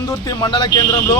చందుర్తి మండల కేంద్రంలో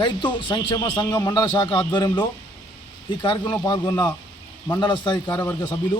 రైతు సంక్షేమ సంఘం మండల శాఖ ఆధ్వర్యంలో ఈ కార్యక్రమంలో పాల్గొన్న మండల స్థాయి కార్యవర్గ సభ్యులు,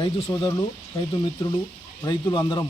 రైతు సోదరులు, రైతు మిత్రులు, రైతులు అందరం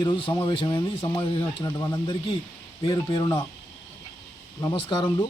ఈరోజు సమావేశమైంది. ఈ సమావేశం వచ్చినటువంటి వాళ్ళందరికీ పేరు పేరున నమస్కారములు.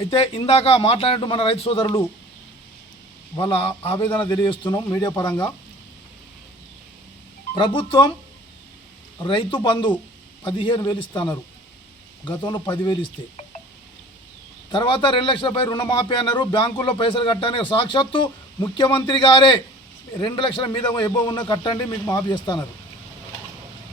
అయితే ఇందాక మాట్లాడినట్టు మన రైతు సోదరులు వాళ్ళ ఆవేదన తెలియజేస్తున్నాం మీడియా పరంగా. ప్రభుత్వం రైతు బంధు 15,000 ఇస్తున్నారు. గతంలో 10,000 ఇస్తే తర్వాత 2 లక్షలపై రుణమాఫీ అన్నారు. బ్యాంకుల్లో పైసలు కట్టని సాక్షాత్తు ముఖ్యమంత్రి గారే 2 లక్షల మీద ఎబో ఉన్న కట్టండి మీకు మాఫీ చేస్తున్నారు.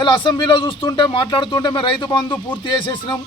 ఇలా అసెంబ్లీలో చూస్తుంటే మాట్లాడుతుంటే మేము రైతు బంధు పూర్తి చేసేసినాం,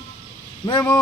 మేము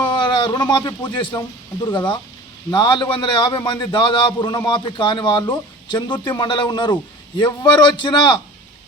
రుణమాఫీ పూర్తి చేసినాం అంటారు కదా. 450 మంది దాదాపు రుణమాఫీ కాని వాళ్ళు చందుర్తి మండలం ఉన్నారు. ఎవరు వచ్చినా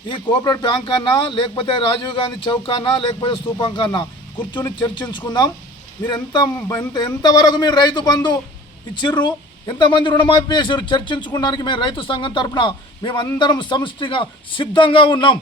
ఈ కోఆపరేటివ్ బ్యాంక్ అన్నా, లేకపోతే రాజీవ్ గాంధీ చౌక్ అన్నా, లేకపోతే స్తూపం కన్నా కూర్చుని చర్చించుకుందాం. మీరు ఎంతవరకు మీరు రైతు బంధు ఇచ్చిర్రు, ఎంతమంది రుణమాఫీ చేసారు చర్చించుకోవడానికి మేము రైతు సంఘం తరఫున మేమందరం సమిష్టిగా సిద్ధంగా ఉన్నాం.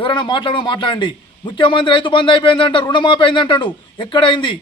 ఎవరైనా మాట్లాడండి. ముఖ్యమంత్రి రైతు బంధు అయిపోయిందంట, రుణమాఫీ అయిందంటాడు. ఎక్కడైంది?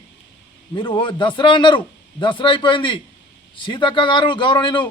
మీరు దసరా అన్నారు, దసరా అయిపోయింది. సీతక్క గారు గౌరవనీయులు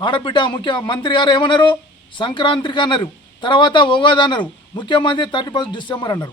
ఆడబిడ్డ ముఖ్యమంత్రి గారు ఏమన్నారు? సంక్రాంతికి అన్నారు, తర్వాత ఉగాది అన్నారు, ముఖ్యమంత్రి 31 డిసెంబర్ అన్నారు.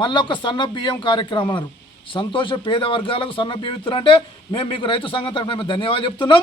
మళ్ళీ ఒక సన్న బియ్యం కార్యక్రమం అన్నారు. సంతోష పేద వర్గాలకు సన్న బియ్యం ఇస్తున్నారంటే మేము మీకు రైతు సంఘం తరఫున మేము ధన్యవాదాలు చెప్తున్నాం.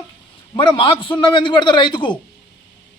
మరి మాకు సున్నం ఎందుకు పెడతారు? రైతుకు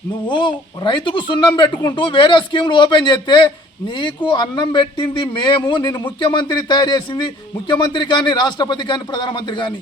నువ్వు రైతుకు సున్నం పెట్టుకుంటూ వేరే స్కీములు ఓపెన్ చేస్తే నీకు అన్నం పెట్టింది మేము, నేను ముఖ్యమంత్రి తయారు చేసింది ముఖ్యమంత్రి కానీ, రాష్ట్రపతి కానీ, ప్రధానమంత్రి కానీ.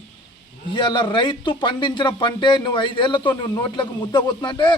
ఇవాళ రైతు పండించిన పంటే నువ్వు 5 ఏళ్లతో నువ్వు నోట్లకు ముద్ద పోతుందంటే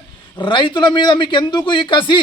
రైతుల మీద మీకెందుకు ఈ కసి,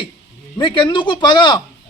మీకెందుకు పగ?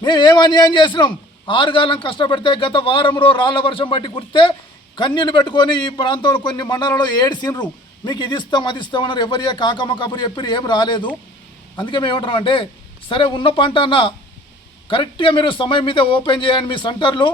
మేము ఏం అన్యాయం చేసినాం? 6 కాలం కష్టపడితే గత వారంలో రాళ్ల వర్షం బట్టి కుడితే కన్నీళ్ళు పెట్టుకొని ఈ ప్రాంతంలో కొన్ని మండలాల్లో ఏడ్చిండ్రు. మీకు ఇది ఇస్తాం అది ఇస్తామన్నారు. ఎవరి కాకమ్మ కబురు చెప్పి ఏం రాలేదు. అందుకే మేము ఏమంటున్నాం అంటే, సరే ఉన్న పంట అన్న కరెక్ట్గా మీరు సమయం మీద ఓపెన్ చేయండి మీ సెంటర్లు,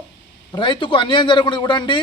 రైతుకు అన్యాయం జరగకుండా చూడండి.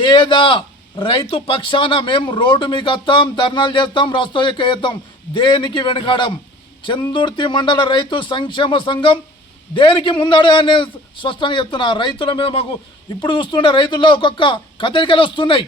లేదా రైతు పక్షాన మేము రోడ్డు మీకు వస్తాం, ధర్నాలు చేస్తాం, రస్తా ఎక్కేస్తాం, దేనికి వెనకాడం. చందుర్తి మండల రైతు సంక్షేమ సంఘం దేనికి ముందాడే అని స్పష్టంగా చెప్తున్నా. రైతుల మీద మాకు ఇప్పుడు చూస్తుంటే రైతుల్లో ఒక్కొక్క కదలికలు వస్తున్నాయి.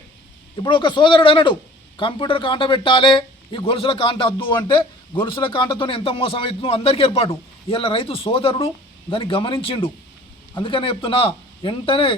ఇప్పుడు ఒక సోదరుడు అన్నాడు, కంప్యూటర్ కాంట పెట్టాలి, ఈ గొలుసుల కాంట వద్దు అంటే, గొలుసుల కాంటతో ఎంత మోసం అవుతుందో అందరికీ ఏర్పాటు. ఇలా రైతు సోదరుడు దాన్ని గమనించిండు. అందుకనే చెప్తున్నా, వెంటనే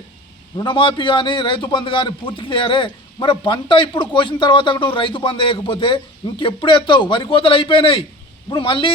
రుణమాఫీ కానీ రైతు బంధు కానీ పూర్తి చేయాలి. మరి పంట ఇప్పుడు కోసిన తర్వాత కూడా రైతు బంధు వేయకపోతే ఇంకెప్పుడు ఎత్తావు? వరి కోతలు అయిపోయినాయి. ఇప్పుడు మళ్ళీ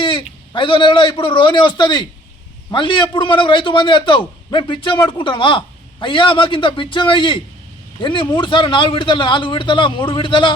5వ నెలలో ఇప్పుడు రోనే వస్తుంది. మళ్ళీ ఎప్పుడు మనం రైతు బంధు ఎత్తావు? మేము బిచ్చం అడుకుంటామా? అయ్యా మాకు ఇంత బిచ్చం అయ్యి ఎన్ని 3 సార్లు 4 విడతల 3 విడతల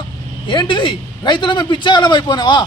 ఏంటిది? రైతులు మేము బిచ్చాలం అయిపోయినావా?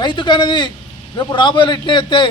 రైతుకనేది రేపు రాబోయే ఇట్లే ఎత్తే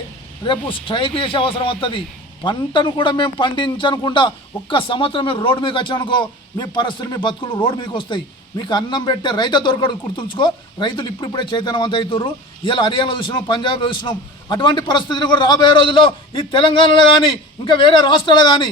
రేపు స్ట్రైక్ చేసే అవసరం వస్తుంది. పంటను కూడా మేము పండించనుకుండా ఒక్క సంవత్సరం మీరు రోడ్డు మీకు వచ్చానుకో, మీ పరిస్థితులు మీ బతుకులు రోడ్డు మీకు వస్తాయి. మీకు అన్నం పెట్టే రైతు దొరకడు, గుర్తుంచుకో. రైతులు ఇప్పుడిప్పుడే చైతన్యవంతం అవుతారు. ఇలా హర్యానాలో చూసినాం, పంజాబ్లో చూసినాం. అటువంటి పరిస్థితులు కూడా రాబోయే రోజుల్లో ఈ తెలంగాణలో కానీ ఇంకా వేరే రాష్ట్రాలు కానీ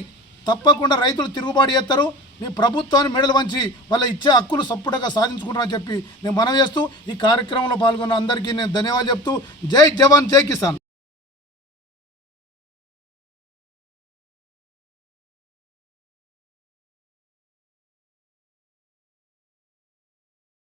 తప్పకుండా రైతులు తిరుగుబాటు చేస్తారు. మీ ప్రభుత్వాన్ని మెడలు వంచి వాళ్ళ ఇచ్చే హక్కులు సప్పుడుగా సాధించుకుంటారని చెప్పి నేను మనవి చేస్తూ ఈ కార్యక్రమంలో పాల్గొన్న అందరికీ నేను ధన్యవాదాలు చెప్తూ జై జవాన్ జై కిసాన్.